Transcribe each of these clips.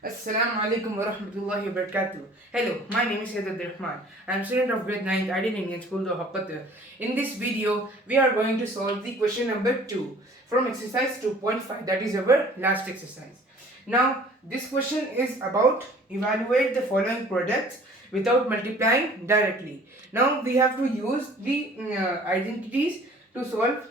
Assalamu alaikum wa rahmatullahi wa barakatuh. Hello, my name is Sayyid Rahman. I am student of grade 9th Ideal Indian School Dohappat. In this video, we are going to solve the question number 2 from exercise 2.5, that is our last exercise. Now, this question is about evaluate the following products without multiplying directly. Now, we have to use the identities to solve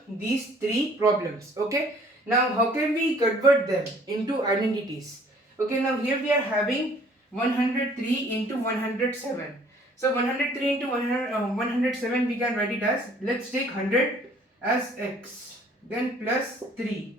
these three problems. Okay. Now, how can we convert them into identities? Okay, now here we are having 103 into 107. So 103 into 107 we can write it as, let's take 100 as x, then plus 3.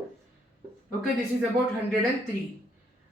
Okay, this is about 103.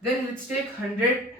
Then let's take 100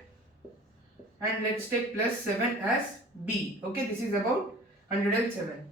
and let's take plus 7 as b. Okay, this is about 107.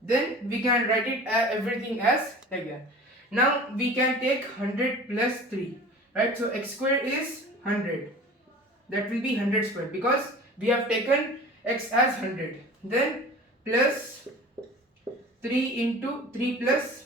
Then we can write it everything as like that. Now we can take 100 plus 3. Right, so x square is 100. That will be 100 square because we have taken x as 100. Then plus 3 into 3 plus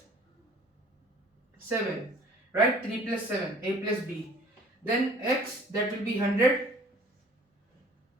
7. Right, 3 plus 7, a plus b. Then x, that will be 100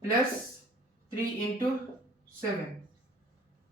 plus 3 into 7.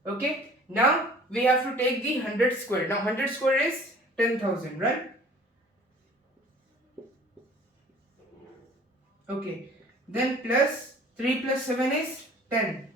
Okay, now we have to take the 100 square. Now 100 square is 10,000, right? Okay, then plus 3 plus 7 is 10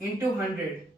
into 100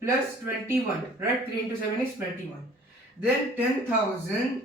plus 21, right? 3 into 7 is 21. Then 10,000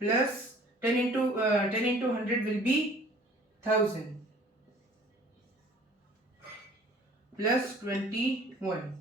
plus 10 into 100 will be 1000 plus 21.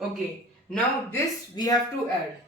Okay, now this we have to add.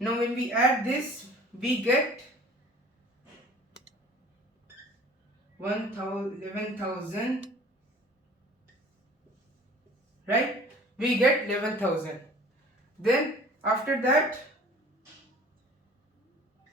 Now when we add this, we get 11,000, right? We get 11,000. Then after that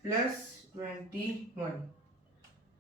plus 21.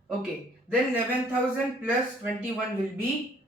Okay, then 11,000 plus 21 will be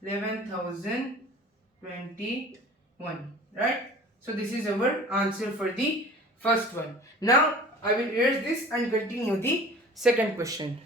11,021, right? So this is our answer for the first one. Now I will erase this and continue the second question.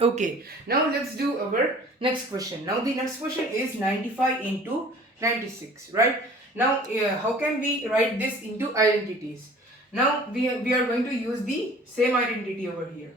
Okay, now let's do our next question. Now the next question is 95 into 96, right? Now how can we write this into identities? Now we are going to use the same identity over here.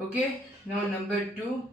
Okay, now number 2.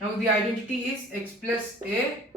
Now the identity is x plus a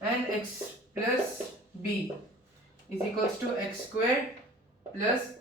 and x plus b is equals to x square plus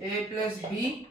a plus b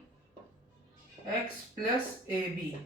x plus ab.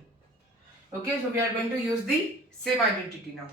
Okay, so we are going to use the same identity now.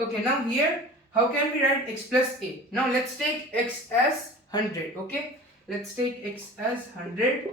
Okay, now here how can we write x plus a? Now let's take x as 100. Okay, let's take x as 100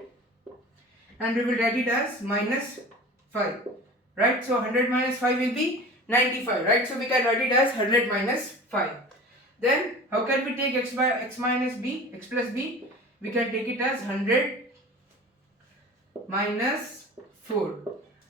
and we will write it as minus 5, right? So 100 minus 5 will be 95, right? So we can write it as 100 minus 5. Then how can we take x by x minus b, x plus b? We can take it as 100 minus 4,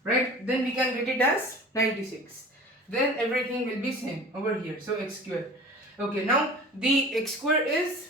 right? Then we can get it as 96. Then everything will be same over here. So x square. Okay, now the x square is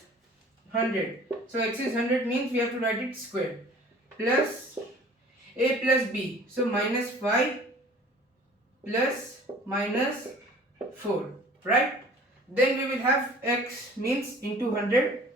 100. So x is 100 means we have to write it square. Plus a plus b. So minus 5 plus minus 4, right? Then we will have x means into 100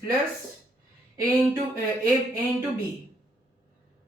plus a into b.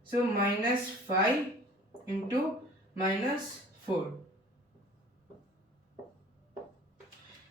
So minus 5 into minus 4.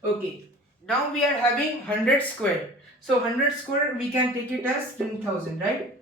Okay, now we are having 100 square. So 100 square we can take it as 10,000, right?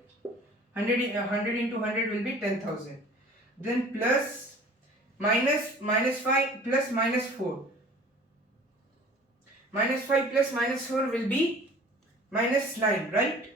100 into 100 will be 10,000. Then plus minus 5 plus minus 4. Minus 5 plus minus 4 will be minus 9, right?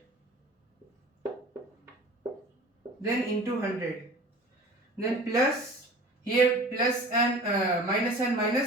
Then into 100. Then plus, here plus and minus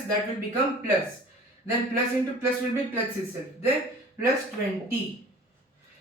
that will become plus. Then plus into plus will be plus itself. Then plus 20.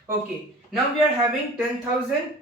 Okay, now we are having 10,000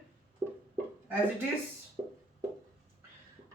as it is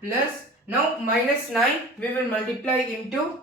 plus, now minus 9 we will multiply into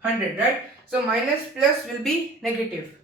100, right? So minus plus will be negative.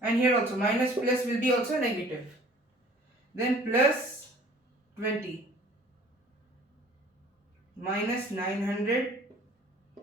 And here also minus plus will be also negative. Then plus 20. Minus 900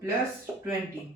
plus 20.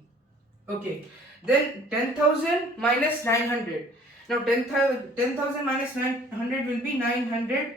Okay. Then 10,000 minus 900. Now 10,000 minus 900 will be 900.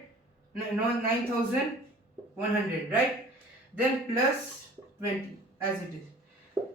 No, 9,100, right? Then plus 20 as it is.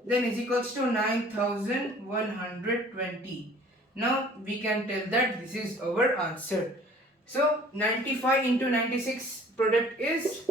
Then is equals to 9,120. Now we can tell that this is our answer. So 95 into 96 product is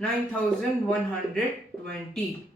9,120.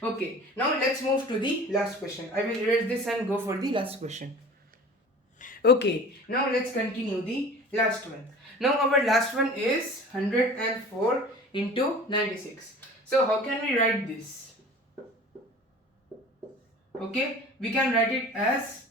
Okay, now let's move to the last question. I will erase this and go for the last question. Okay, now let's continue the last one. Now our last one is 104 into 96. So how can we write this? Okay, we can write it as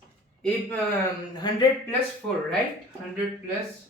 100 plus 4, right? 100 plus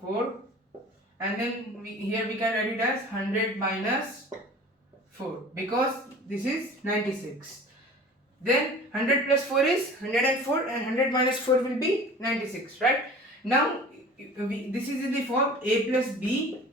4, and then here we can write it as 100 minus 4 because this is 96. Then 100 plus 4 is 104 and 100 minus 4 will be 96, right? Now this is in the form a plus b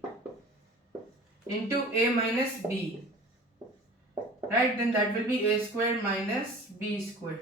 into a minus b, right? Then that will be a square minus b square.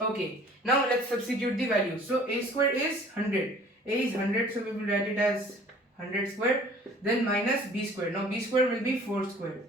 Okay, now let's substitute the value. So a square is 100. A is 100, so we will write it as 100 square. Then minus b square. Now b square will be 4 square,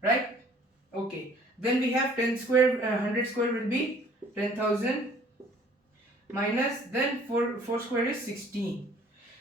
right? Okay. Then we have 10 square, 100 square will be 10,000 minus, then 4 square is 16.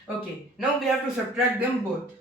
Okay, now we have to subtract them both,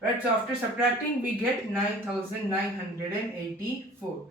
right? So after subtracting we get 9,984,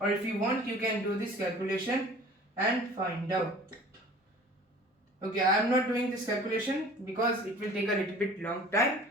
or if you want you can do this calculation and find out. Okay, I am not doing this calculation because it will take a little bit long time.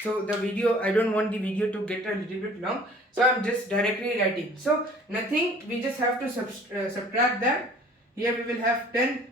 So the video, I don't want the video to get a little bit long, so I'm just directly writing. So nothing, we just have to subtract that. Here we will have 10.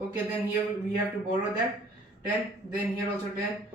Okay, then here we have to borrow that 10. Then here also 10.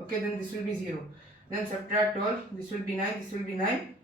Okay, then this will be 0. Then subtract all. This will be 9. This will be 9.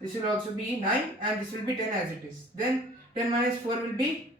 This will also be 9, and this will be 10 as it is. Then 10 minus 4 will be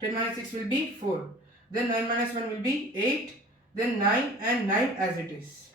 10 minus 6 will be 4. Then 9 minus 1 will be 8. Then 9 and 9 as it is,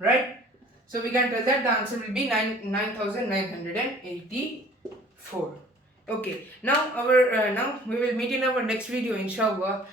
right? So we can tell that the answer will be 9,984. Okay, now now we will meet in our next video, inshallah.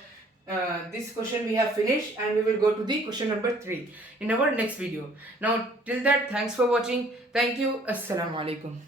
This question we have finished, and we will go to the question number 3 in our next video. Now till that, thanks for watching. Thank you. Assalamu alaikum.